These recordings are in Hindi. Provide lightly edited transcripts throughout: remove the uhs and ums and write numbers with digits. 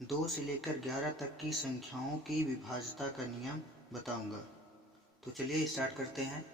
2 से लेकर 11 तक की संख्याओं की विभाज्यता का नियम बताऊंगा। तो चलिए स्टार्ट करते हैं।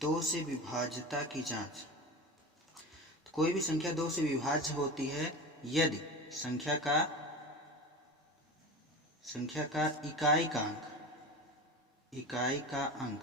2 से विभाज्यता की जांच। तो कोई भी संख्या 2 से विभाज्य होती है यदि संख्या का इकाई का अंक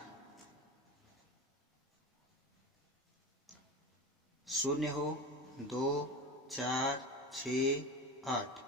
0 हो, 2, 4, 6, 8।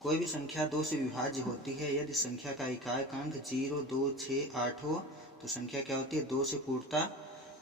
कोई भी संख्या 2 से विभाज्य होती है यदि संख्या का इकाई का अंक 0, 2, 6, 8 हो, तो संख्या क्या होती है? 2 से पूर्णतः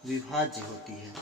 विभाज्य होती है।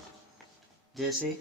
जैसे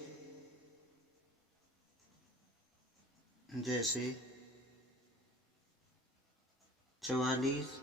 44,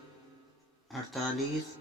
48,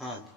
आदि।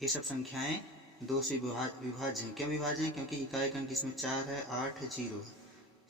ये सब संख्याएं 2 से विभाज्य हैं। क्यों विभाज्य हैं? क्योंकि इकाई का अंक इसमें 4 है, 8 है, 0 है।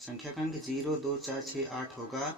संख्या का अंक 0, 2, 4, 6, 8 होगा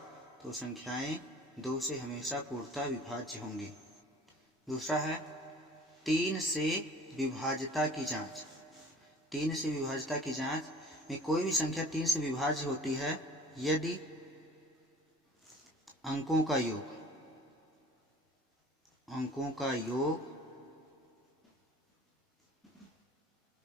तो संख्याएं 2 से हमेशा पूर्णतः विभाज्य होंगी। दूसरा है 3 से विभाज्यता की जांच। 3 से विभाज्यता की जांच में कोई भी संख्या 3 से विभाज्य होती है यदि अंकों का योग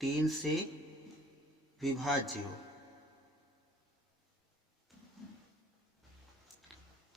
3 से विभाज्य हो।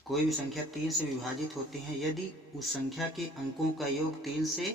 कोई भी संख्या 3 से विभाजित होती है यदि उस संख्या के अंकों का योग 3 से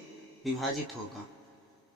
विभाजित होगा।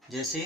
जैसे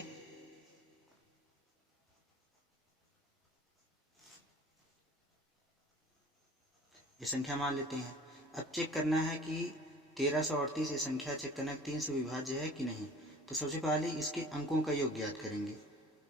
ये संख्या मान लेते हैं। अब चेक करना है कि 1338 ये संख्या चेक करना है 3 से विभाज्य है कि नहीं। तो सबसे पहले इसके अंकों का योग ज्ञात करेंगे।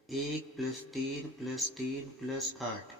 1 + 3 + 3 + 8,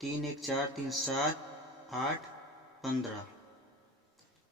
3 1 4 3 7 8 15।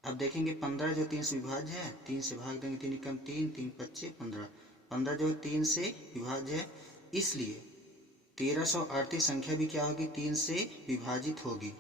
अब देखेंगे 15 जो 3 से विभाज्य है, 3 से भाग देंगे, 3 कम 3, 3 25 15। 15 जो 3 से विभाज्य है, इसलिए 1338 संख्या भी क्या होगी? 3 से विभाजित होगी।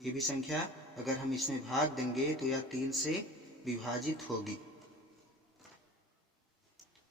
ये भी संख्या अगर हम इसमें भाग देंगे तो यह 3 से विभाजित होगी।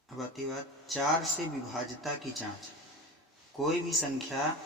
अब आती बात 4 से विभाज्यता की जांच। कोई भी संख्या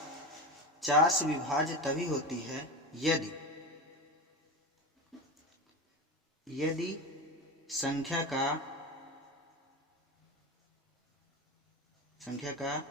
4 से विभाज्य तभी होती है यदि संख्या का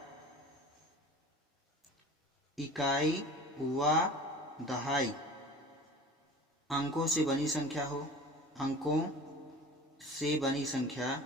इकाई व दहाई अंकों से बनी संख्या हो। अंकों से बनी संख्या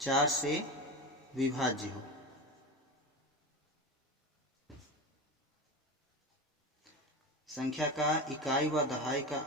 4 से विभाज्य हो। संख्या का इकाई व दहाई का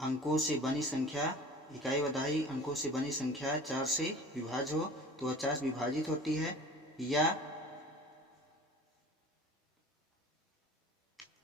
अंकों से बनी संख्या, इकाई व दहाई अंकों से बनी संख्या 4 से विभाज्य हो तो वह 4 से विभाजित होती है, या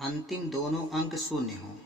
अंतिम दोनों अंक शून्य हो।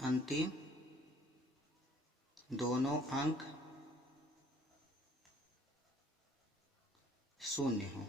अंतिम दोनों अंक शून्य हो।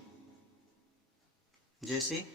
जैसे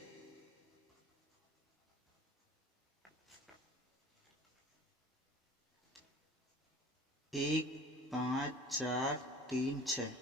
1 5 4 3 6।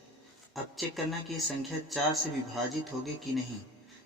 अब चेक करना कि ये संख्या 4 से विभाजित होगी कि नहीं।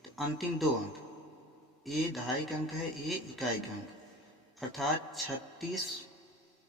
तो अंतिम दो अंक, ये दहाई का अंक है, ये इकाई का अंक, अर्थात 36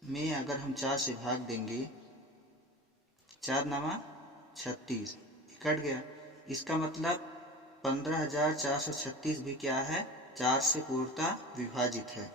में अगर हम 4 से भाग देंगे, 4 नामा 36, कट गया। इसका मतलब 15,436 भी क्या है? 4 से पूर्णतः विभाजित है।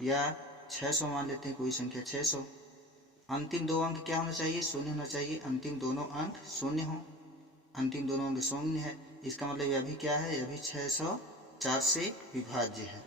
या 600 मान लेते हैं, कोई संख्या 600। अंतिम दो अंक क्या होना चाहिए? शून्य होना चाहिए। अंतिम दोनों अंक शून्य हो। अंतिम दोनों अंक शून्य है, इसका मतलब यह भी क्या है? यह भी 604 से विभाज्य है।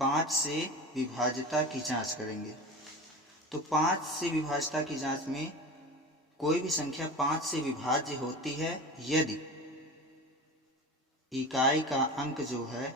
5 से विभाज्यता की जांच करेंगे। तो 5 से विभाज्यता की जांच में कोई भी संख्या 5 से विभाज्य होती है यदि इकाई का अंक जो है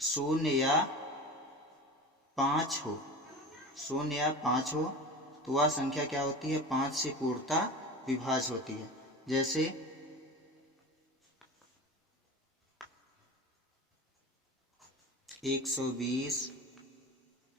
0 या 5 हो। 0 या 5 हो तो वह संख्या क्या होती है? 5 से पूर्णतः विभाज्य होती है। जैसे 120,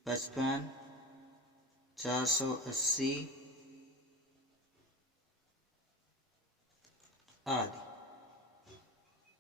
55, 480 आदि।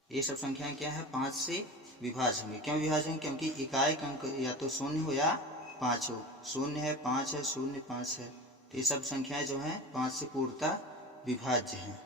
ये सब संख्याएं क्या है, 5 से विभाज्य होंगे। क्यों विभाज्य होंगे? क्योंकि इकाई अंक या तो 0 हो या 5 हो। 0 है, 5 है, 0, 5 है, तो ये सब संख्याएं जो हैं 5 से पूर्णतः विभाज्य हैं।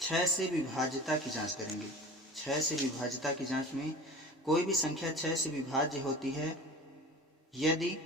6 से विभाज्यता की जांच करेंगे। 6 से विभाज्यता की जांच में कोई भी संख्या 6 से विभाज्य होती है यदि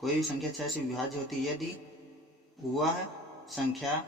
कोई भी संख्या 6 से विभाज्य होती है यदि वह संख्या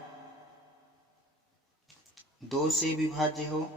2 से विभाज्य हो,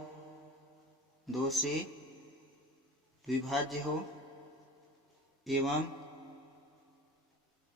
2 से विभाज्य हो एवं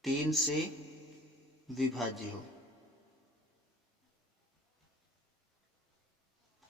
3 से विभाज्य हो।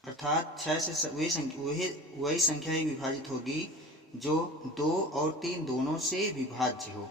अर्थात 6 से वही संख्या ही विभाजित होगी जो 2 और 3 दोनों से विभाज्य हो।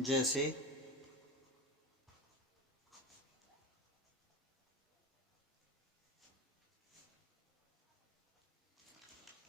जैसे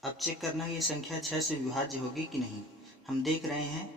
अब चेक करना है ये संख्या 6 से विभाज्य होगी कि नहीं। हम देख रहे हैं,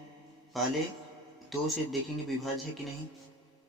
पहले 2 से देखेंगे विभाज्य है कि नहीं।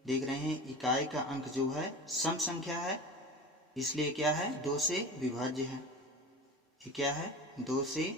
देख रहे हैं इकाई का अंक जो है सम संख्या है, इसलिए क्या है, 2 से विभाज्य है। ये क्या है, 2 से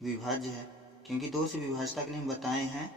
विभाज्य है, क्योंकि 2 से विभाज्यता के लिए हम बताए हैं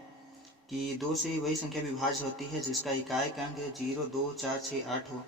कि 2 से वही संख्या विभाज्य होती है जिसका इकाई का अंक 0, 2, 4, 6, 8 हो।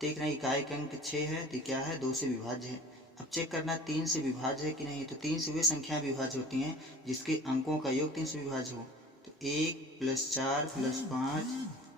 देख रहे हैं इकाई का अंक 6 है, तो क्या है, 2 से विभाज्य है। अब चेक करना 3 से विभाज्य है कि नहीं। तो 3 से वे संख्याएं विभाज्य होती हैं जिसके अंकों का योग 3 से विभाज्य हो। तो 1 + 4 + 5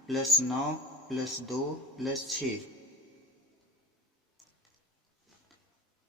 + 9 + 2 + 6,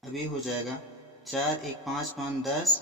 अब ये हो जाएगा 4, 1, 5, 5, 10,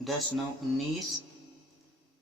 10, 9, 19,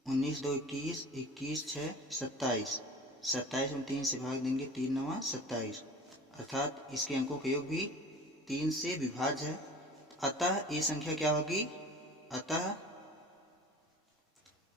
19, 2, 21, 21, 6, 27, 27 में 3 से भाग देंगे, 3, 9, 27, अर्थात इसके अंकों का योग भी 3 से विभाज्य है। अतः ये संख्या क्या होगी, अतः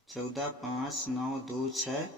14, 5, 9, 2, 6,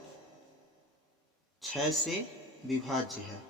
6 से विभाज्य है।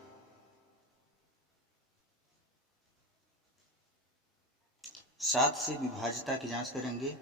सात से विभाज्यता की जांच करेंगे।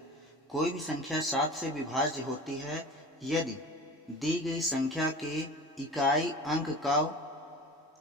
कोई भी संख्या 7 से विभाज्य होती है यदि दी गई संख्या के इकाई अंक का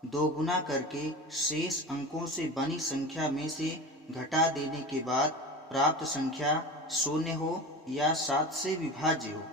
दोगुना करके शेष अंकों से बनी संख्या में से घटा देने के बाद प्राप्त संख्या 0 हो या 7 से विभाज्य हो,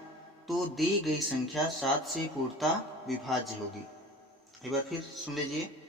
तो दी गई संख्या 7 से पूर्णतः विभाज्य होगी। एक बार फिर सुन लीजिए।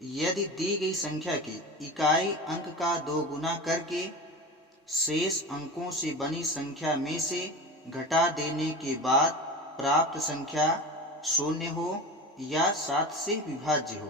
यदि दी गई संख्या के इकाई अंक का दोगुना करके शेष अंकों से बनी संख्या में से घटा देने के बाद प्राप्त संख्या 0 हो या 7 से विभाज्य हो,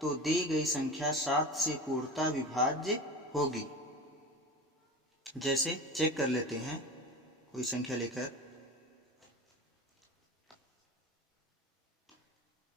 तो दी गई संख्या 7 से पूर्णतः विभाज्य होगी। जैसे चेक कर लेते हैं कोई संख्या लेकर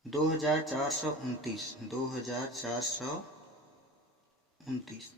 2429, 2429।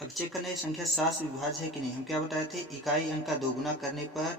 अब चेक करना है संख्या 7 से विभाज्य है कि नहीं। हम क्या बताए थे, इकाई अंक का दोगुना करने पर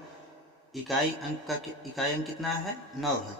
इकाई अंक कितना है, 9 है।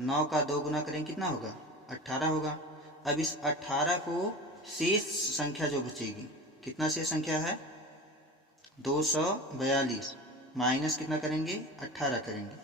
9 का दोगुना करेंगे कितना होगा, 18 होगा। अब इस 18 को शेष संख्या जो बचेगी, कितना शेष संख्या है, 242 माइनस कितना करेंगे, 18 करेंगे,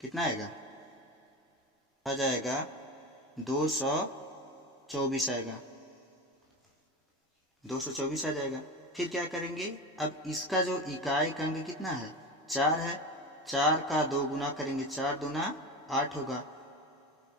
कितना आएगा, आ जाएगा 224 आएगा, 224 आ जाएगा। फिर क्या करेंगे, अब इसका जो इकाई का अंक कितना है, 4 है। 4 का 2 गुना करेंगे, 4 दूना 8 होगा।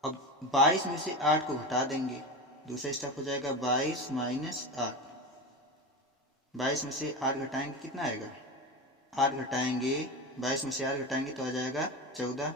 अब 22 में से 8 को घटा देंगे, दूसरा स्टेप हो जाएगा 22 माइनस 8। 22 में से 8 घटाएंगे कितना आएगा, 8 घटाएंगे, 22 में से 8 घटाएंगे तो आ जाएगा 14।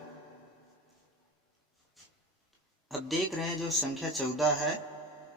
अब देख रहे हैं जो संख्या 14 है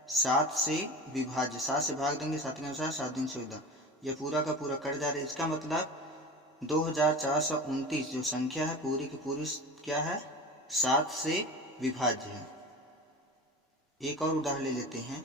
7 से विभाज्य, 7 से भाग देंगे, 7 के अनुसार 7 दूनी 14, यह पूरा का पूरा कट जा रहा है। इसका मतलब 2429 जो संख्या है पूरी की पूरी क्या है, 7 से विभाज्य है। एक और उदाहरण ले लेते हैं।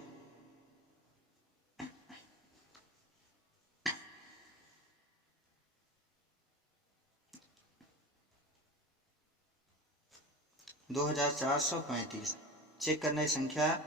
2435। चेक करना है संख्या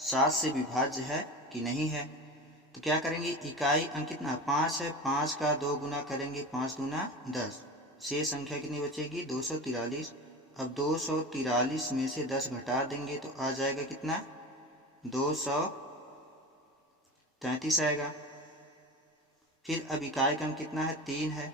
7 से विभाज्य है कि नहीं है। तो क्या करेंगे, इकाई अंक कितना 5 है, 5 का 2 गुना करेंगे, 5 दूना 10। शेष संख्या कितनी बचेगी 243। अब 243 में से 10 घटा देंगे तो आ जाएगा कितना 233 आएगा। फिर अब इकाई का अंक कितना है 3 है।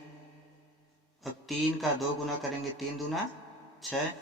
अब 3 का 2 गुना करेंगे, 3 दूना 6।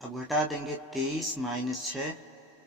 अब घटा देंगे 23 माइनस 6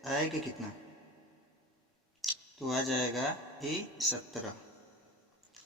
आएगा कितना, तो आ जाएगा ये 17।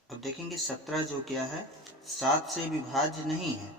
अब देखेंगे 17 जो क्या है 7 से विभाज्य नहीं है।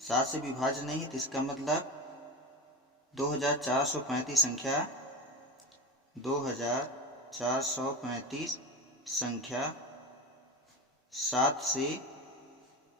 7 से विभाज्य नहीं है तो इसका मतलब 2435 संख्या 2435 संख्या 7 से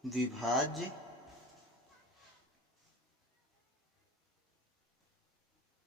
विभाज्य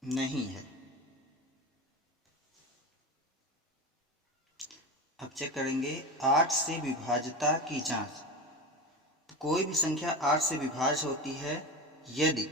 नहीं है। अब चेक करेंगे 8 से विभाज्यता की जांच। तो कोई भी संख्या 8 से विभाज्य होती है यदि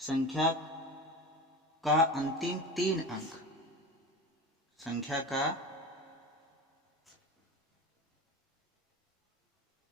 संख्या का अंतिम 3 अंक, संख्या का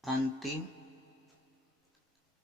अंतिम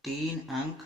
3 अंक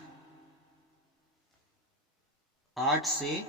8 से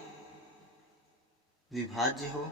विभाज्य हो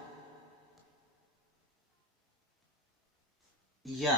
या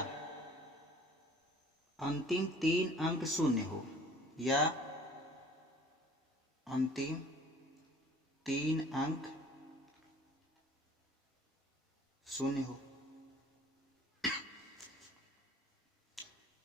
अंतिम 3 अंक शून्य हो, या अंतिम 3 अंक शून्य हो।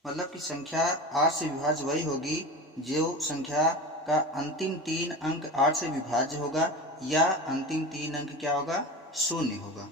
मतलब कि संख्या 8 से विभाज्य वही होगी जो संख्या का अंतिम 3 अंक 8 से विभाज्य होगा या अंतिम 3 अंक क्या होगा शून्य होगा।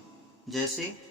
जैसे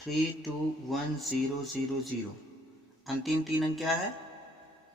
321000 अंतिम 3 अंक क्या है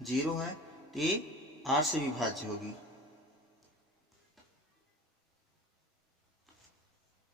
0 है, तो ये 8 से विभाज्य होगी।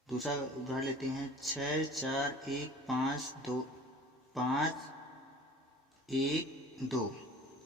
दूसरा उदाहरण लेते हैं 641525112।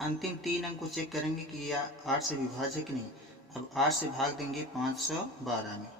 अंतिम 3 अंक को चेक करेंगे कि यह 8 से विभाज्य है कि नहीं। अब 8 से भाग देंगे 512 में,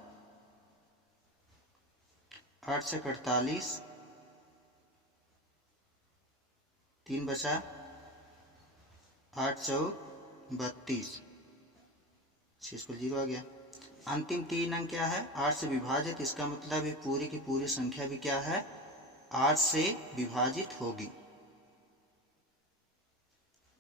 8 से 48, 3 बचा, 8 चौक 32, शेष पर 0 आ गया। अंतिम 3 अंक क्या है 8 से विभाजित, इसका मतलब ये पूरी की पूरी संख्या भी क्या है 8 से विभाजित होगी।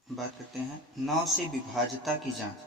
बात करते हैं 9 से विभाज्यता की जांच।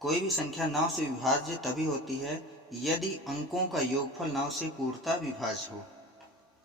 कोई भी संख्या 9 से विभाज्य तभी होती है यदि अंकों का योगफल 9 से पूर्णतः विभाज्य हो।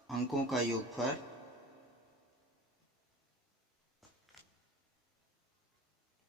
अंकों का योगफल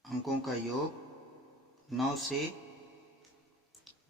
अंकों का योग 9 से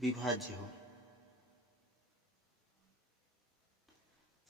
विभाज्य हो।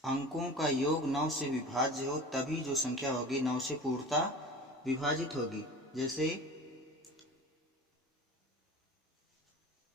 अंकों का योग 9 से विभाज्य हो तभी जो संख्या होगी 9 से पूर्णतः विभाजित होगी। जैसे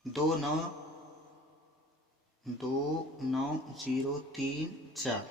29034।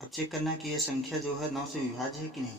अब चेक करना कि यह संख्या जो है 9 से विभाज्य है कि नहीं।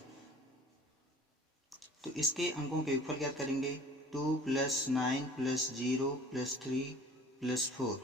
तो इसके अंकों के योगफल ज्ञात करेंगे 2 + 9 + 0 + 3 + 4।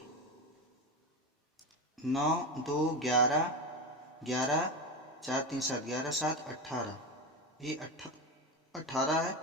9 2 11, 11 4 3 7, 11 7 18, ये 18 है।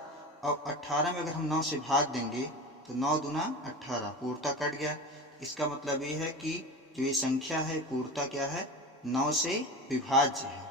और 18 में अगर हम 9 से भाग देंगे तो 9 दूना 18, पूर्णतः कट गया। इसका मतलब ये है कि जो ये संख्या है पूर्णतः क्या है 9 से विभाज्य है।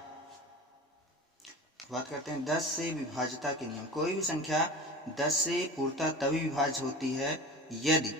बात करते हैं 10 से विभाज्यता के नियम। कोई भी संख्या 10 से पूर्णतः तभी विभाज्य होती है यदि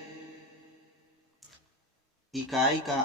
इकाई का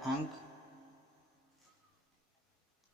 अंक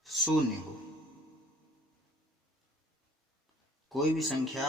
शून्य हो। कोई भी संख्या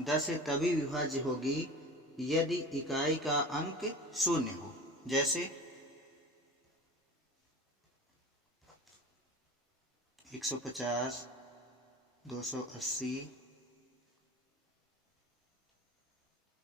10 से तभी विभाज्य होगी यदि इकाई का अंक शून्य हो। जैसे 150, 280,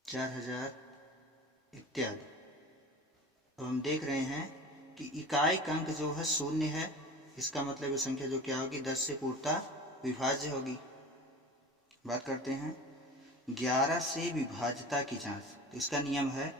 4000 इत्यादि। हम देख रहे हैं कि इकाई अंक जो है 0 है, इसका मतलब ये संख्या जो क्या होगी 10 से पूर्णतः विभाज्य होगी। बात करते हैं 11 से विभाज्यता की जांच। तो इसका नियम है,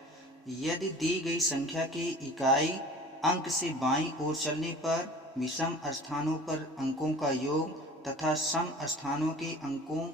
यदि दी गई संख्या के इकाई अंक से बाईं ओर चलने पर विषम स्थानों पर अंकों का योग तथा सम स्थानों के अंकों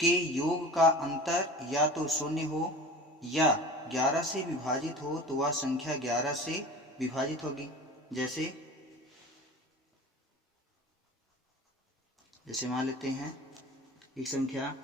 के योग का अंतर या तो 0 हो या 11 से विभाजित हो तो वह संख्या 11 से विभाजित होगी। जैसे मान लेते हैं एक संख्या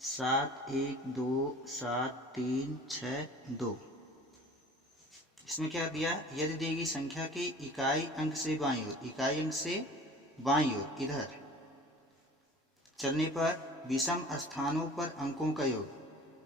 7 1 2 7 3 6 2। इसमें क्या दिया, यदि दी गई संख्या की इकाई अंक से बाईं ओर, इकाई अंक से बाईं ओर इधर चलने पर विषम स्थानों पर अंकों का योग,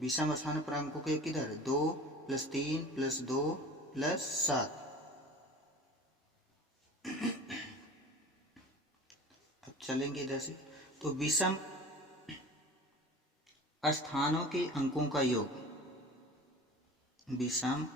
विषम स्थानों पर अंकों का योग किधर 2 + 3 + 2 + 7। अब चलेंगे इधर से, तो विषम स्थानों के अंकों का योग, विषम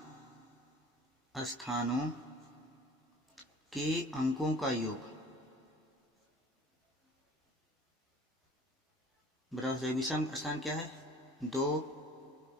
स्थानों के अंकों का योग बराबर है, विषम स्थान क्या है 2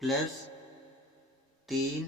+ 3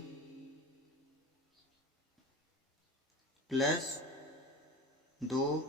+ 2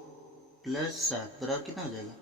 + 7 बराबर कितना हो जाएगा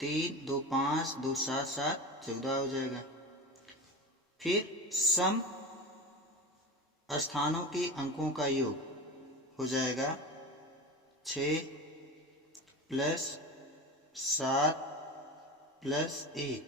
3 2 5 2 7 7 14 हो जाएगा। फिर सम स्थानों के अंकों का योग हो जाएगा 6 + 7 + 1,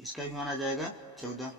इसका भी मान आ जाएगा 14।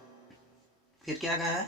फिर क्या कहा है,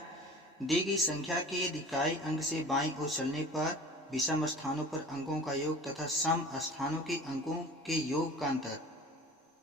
दी गई संख्या के इकाई अंक से बाईं ओर चलने पर विषम स्थानों पर अंकों का योग तथा सम स्थानों के अंकों के योग का अंतर,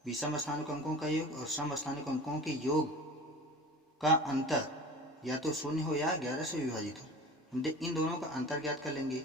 विषम स्थानों के अंकों का योग और सम स्थानों के अंकों के योग का अंतर या तो 0 हो या 11 से विभाजित हो। हम इन दोनों का अंतर ज्ञात कर लेंगे।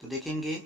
तो देखेंगे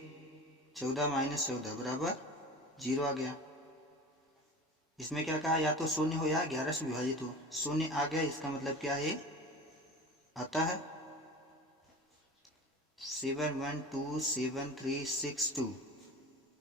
14 - 14 बराबर 0 आ गया। इसमें क्या कहा, या तो 0 हो या 11 से विभाजित हो। 0 आ गया, इसका मतलब क्या है, अतः 7127362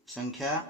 संख्या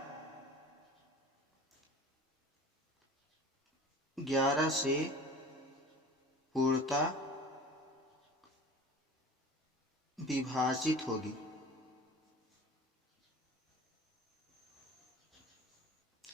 11 से पूर्णतः विभाजित होगी।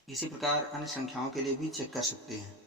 इसी प्रकार अन्य संख्याओं के लिए भी चेक कर सकते हैं।